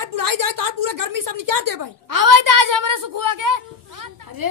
ना बुलाई जाए तो पूरा गर्मी सब निकाल दे भाई। आवाज आज हमारे सुखुआ के। अरे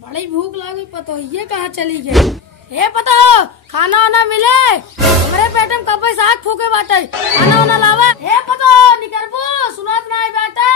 बड़ी भूख लगी, पतो ये कहाँ चली गई? ये पता हो खाना वाना मिले हमारे पेट में कब साग फूके बाटे, खाना वाना लावा। ये पता निकलबो सुनात ना बाटे।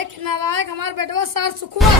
एक नालायक हमारे बेटवा सार सुखुआ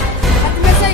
में से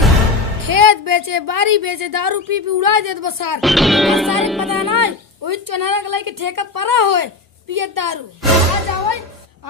खेत बेचे, बारी बेचे, दारू पी पी उड़ा दे बस सार सारे पता ना वही चुनहरा गलाई के ठेका परा होए पिए दारू। आज आवे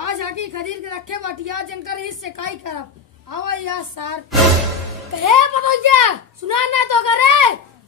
आज आके खरीद के रखे बाटी, आज जंकर इससे काई खराब आवा यार सार कहे पतोइया सुना ना तो करे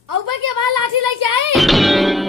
औबे के बाद लाठी लेके आई।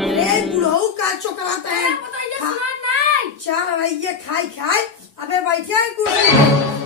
अरे बुढ़ऊ का चोकराता है पतोइया सुना नहीं चार रहिए खाई खाई। अबे बैठिया कुर्सी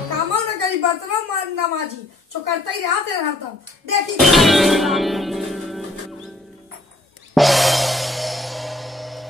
कामों न करी बर्तनों नमाजी चोकरता ही रहते हरदम। देखी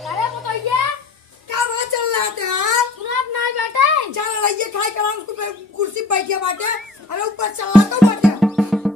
अरे पतोइया क्या बात चल रहा है? सुना नहीं बेटे चार रहिए खाई करा उसको कुर्सी बैठिया बाटे। अरे ऊपर चला तो बाटे।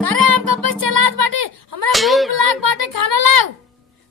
अरे हम कब बस चलात बाटे, हमरा भूख लाग बाटे, खाना लाओ।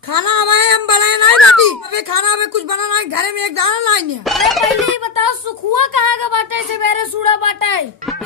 खाना हमारे हम बनाए नहीं बाटी। अबे खाना में कुछ बनाना है, घरे में एक दाना लाएंगे। अरे पहले ही बताओ सुखुआ कहाँ का बाटे से मेरे सूड़ा बाटे।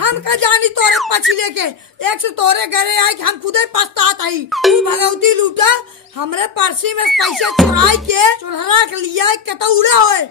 हम का जानी तोरे पछिले के एक से तोरे घरे आई हम खुद ही पछतात आई। तू भगवती लूटा हमरे पर्सी में पैसे चुराई के चुनहरा के लिया कतो उड़े होए।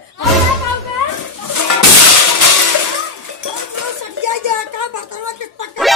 सटिया जा का बर्तनवा के पकड़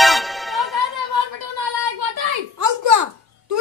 तू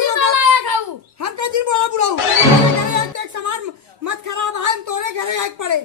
हम का दिन बोला बुढ़ाऊ घरे आके एक सामान मत खराब है, हम तोरे घरे आके पड़े।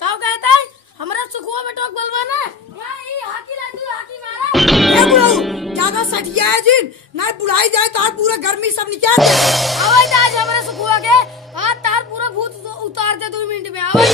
का कहता है हमरा सुखुआ में टोक बोलवा ना ई हाकी ला तू हाकी मारा। ए बुढ़ाऊ ज्यादा सटिया है जिन ना बुढ़ाई जाए तो पूरा गर्मी सब निकाल दे। आवाज आज हमारे सुखुआ के आज तार पूरा भूत उतार दे 2 मिनट में। आवाज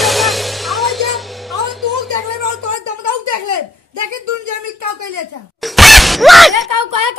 और तू देख ले और तोरे दमदाऊ देख ले देखे दुन जमी का कहले था। अरे काऊ कहे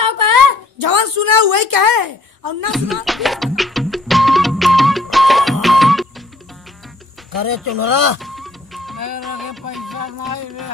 जवान सुना वही कहे और ना सुना। अरे चुनरा मेरे के पैसा नहीं रे।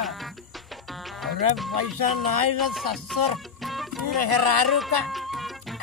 अरे पैसा नहीं रे ससुर मेहरारू का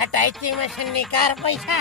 अटैची में से निकाल पैसा।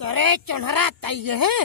करे चुनहरा तय है।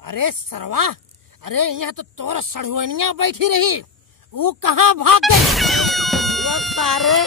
अरे सरवा अरे यहाँ तो तोर सड़ुनिया बैठी रही, वो कहाँ भाग गई? सारे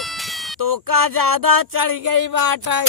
तोका ज्यादा चढ़ गई बाटे,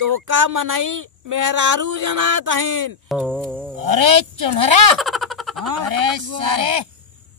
तोका मनई मेहरारू जना तहीन। अरे चुनहरा अरे सारे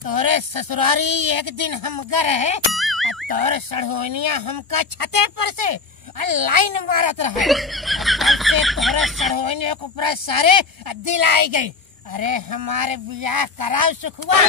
तोरे ससुरारी एक दिन हम घर है तोरे सड़ुनिया हमका छते पर से लाइन मारत रहे। कल से तोरे सड़ुनिया को पूरा सारे दिल आई गई। अरे हमारे बियाह कराओ सुखुआ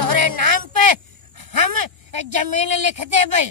तोरे नाम पे हम जमीन लिख दे भाई।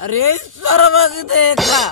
अरे सर्वग देखा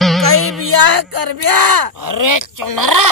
कई बियाह कर बिया। अरे चुनरा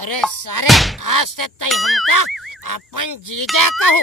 अरे सारे आज से तय हमका अपन जीजा कहू,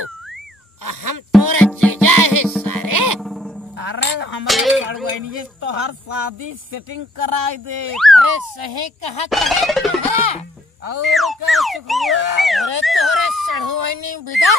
हम तोरे जीजा है सारे। अरे हमारे सड़ुनिया तो हर शादी सेटिंग कराई दे। अरे सही कहा चुनरा और का सुखुआ अरे तोरे सड़ुनी बिदा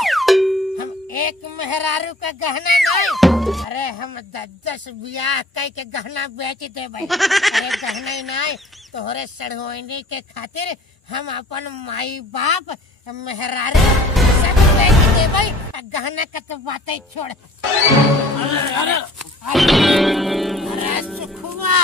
हम एक मेहरारू का गहना नहीं, अरे हम 10 बियाह कई के गहना बेच दे भाई। अरे गहना ही नहीं तोरे सड़ुनी के खातिर हम अपन माई बाप मेहरारू सब बेच दे भाई। गहना का तो बात ही छोड़। अरे सुखुआ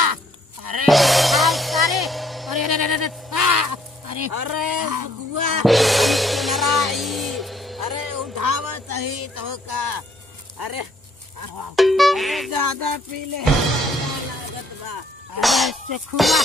अरे सारे अरे अरे अरे सुखुआ अरे उठावत ही तो का। अरे ज्यादा पी ले लागत बा। अरे सुखुआ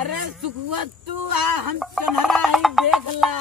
अरे सुखुआ तू आ हम चुनहरा ही देख ला।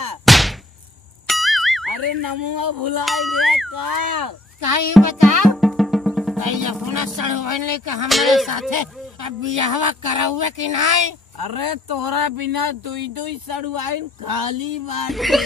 अरे नमुआ भुलाए गया का? कहीं बताओ कहीं अपना सड़वैले के हमारे साथे अब बियाहवा करा हुआ कि नहीं? अरे तोहरा बिना दुई दुई सड़ुआइन खाली बाटे।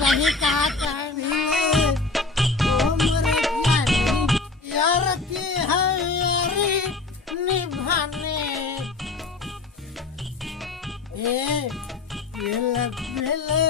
वही कहा यार की है यारी निभाने ये ले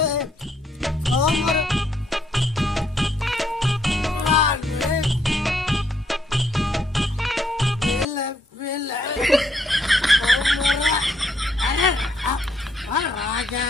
राजा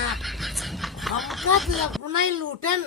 हमका अपना ही लूटन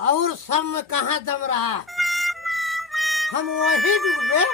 और सब में कहाँ दम रहा। हम वही डूबे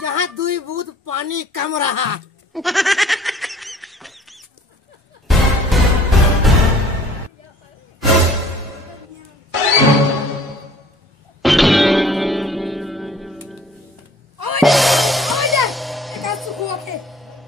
जहाँ दुई बूंद पानी कम रहा।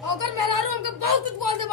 अगर मेरा रूम हमके बहुत कुछ बोल दे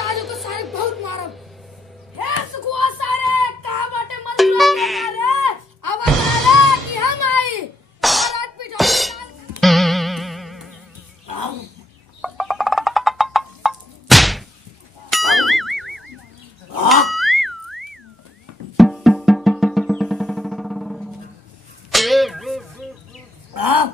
आज को सारे बहुत मारब। हे सुखुआ सारे कहां बाटे मजूरा रे अब बता कि हम आई और आज पिटो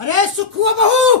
अरे सुखुआ बहू,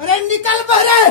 अरे निकल बहरे।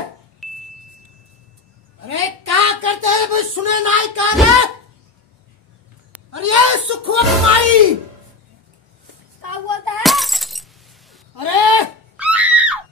अरे क्या करते हैं भाई, सुने नाई का रे। अरे सुखुआ माई क्या बोलता है? अरे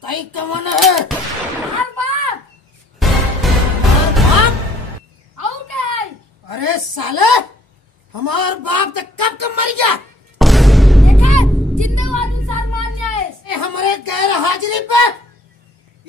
तई कौन है? हमार बाप। हमार बाप और क्या है? अरे साले हमार बाप तो कब कब मर गया। हमारे गैर हाजिरी पे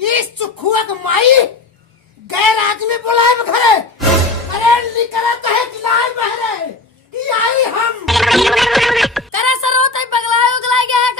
इस सुखुआ का माई गैर आदमी बुलाए घरे। अरे निकला तो है कि लाए बहरे कि आई हम तेरा सर होता है पगलाए उगलाए गया है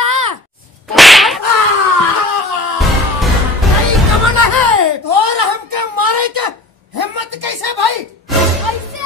भाई कमन है और हमके मारे के हिम्मत कैसे भाई? कैसे?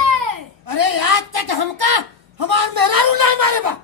अरे आज तक हमका हमार मेहरारू नहीं मारे बा,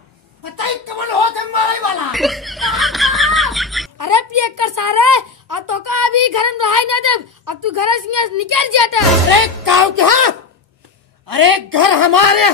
पता ही कमन हो के मारे वाला। अरे पियक कर सारे अब तो का अभी घर में रहा नहीं दे, अब तू घर से निकल जाता। अरे काऊ क्या? अरे घर हमारे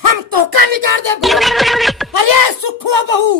हम तो का निकाल दे। अरे सुखुआ बहू,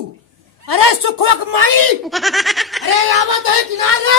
अरे सुखुआ की माई, अरे आवत है किनारे।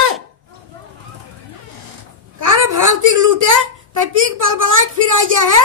कार भावती लूटे पे पीक बलबला के फिर आ गया है।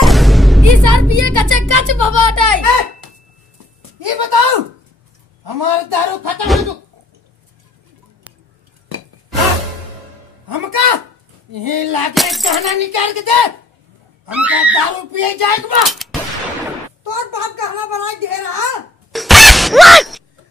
इस साल पिए कच्चे कच भवाटा है। ये बताओ हमारे दारू खत्म हो तो हमका यही लाके गहना निकाल के दे, हमका दारू पिए जाएगा। तोर बाप गहना बना दे रहा।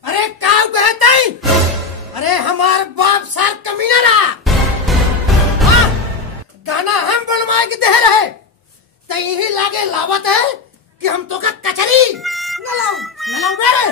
अरे काऊ कहता ही, अरे हमार बाप सार कमीना रहा। गाना हम बनवा के दे रहे तो यही लागे लावत है कि हम तो का कचरी नलाऊ बेरे।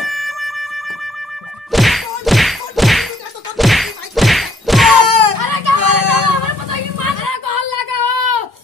अरे क्या वाले दौड़ा हमारे पता ही मार रहा को हल्ला का हो।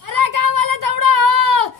अरे क्या वाले दौड़ा हो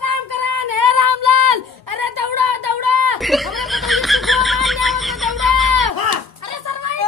राम करान है रामलाल। अरे दौड़ा दौड़ा हमारे पता ही सुखो मारने वाले दौड़ा। अरे सरवाई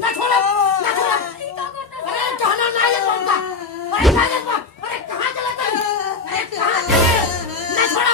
ना छोड़ा ना छोड़ा। अरे गाना ना ये बनता। अरे कहाँ चला था? अरे कहाँ चले? ना छोड़ा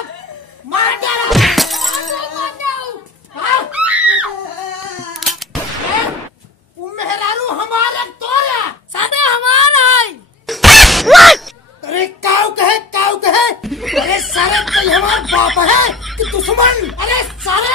मार डाला। मेहरारू हमारा तोरा सादे हमारा है। अरे काऊ कहे अरे सारे तई हमार बाप है कि दुश्मन? अरे सारे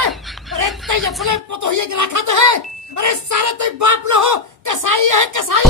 अरे तई अपने पतोहिए के रखा तो है। अरे सारे तई बाप न हो कसाई है कसाई।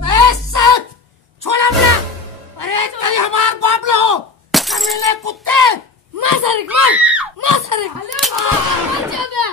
अरे सब छोड़ा मेरा। अरे तई हमार बाप न हो कमीने कुत्ते। मार सारे मार जाबे।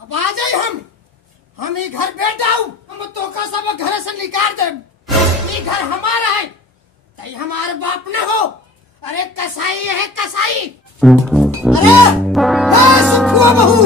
अब आ जाए हम ही घर बैठ जाऊ। हम तो का सब घर से निकाल दे। ये घर हमारा है, तई हमारे बाप न हो। अरे कसाई है कसाई। अरे सुखुआ बहू,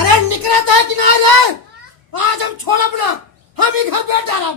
अरे निकला था कि ना रे? आज हम छोड़ब ना, हम ही घर बैठ डालब।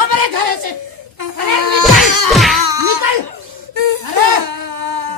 हमारे घर से अरे निकल। अरे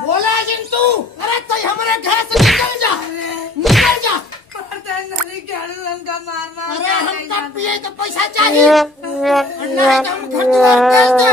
बोला जिन तू, अरे तो हमारे घर से निकल जा, निकल जा। अरे हम तब पिए तो पैसा चाहिए, नहीं तो हम घर द्वार बेच दे।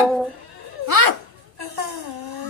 हाँ?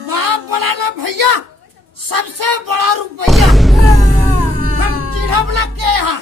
बाप बड़ा ना भैया, सबसे बड़ा रुपया। हम चिढ़ब ना के यहाँ,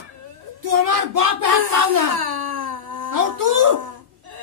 तू हमार बाप है काउना, और तू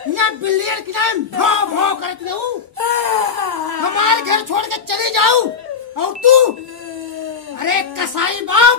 यहाँ बिल्लियन की नाम भाव भाव करती हूँ। हमारे घर छोड़ के चली जाऊँ, और तू अरे कसाई बाप,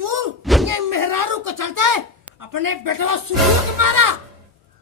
तू ये मेहरारू को चलते अपने बेटवा सुकून मारा।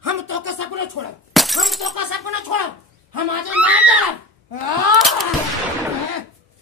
हम तो का सपना छोड़ा, हम तो का सपना छोड़ा, हम आज मार दे।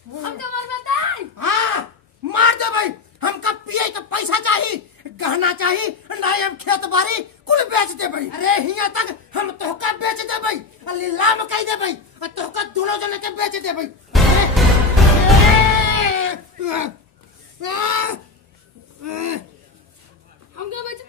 हम तो मर बताए। हाँ मार दे भाई, हमका पिए का पैसा चाहिए, गहना चाहिए, नहीं हम खेत बाड़ी कुल बेच दे भाई। अरे हिया तक हम तोहका बेच दे भाई, लीलाम कह दे भाई, और तोहका दोनों जने के बेच दे भाई।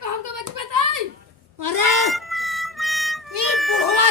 हमको बच बताए। अरे ये बुढ़वा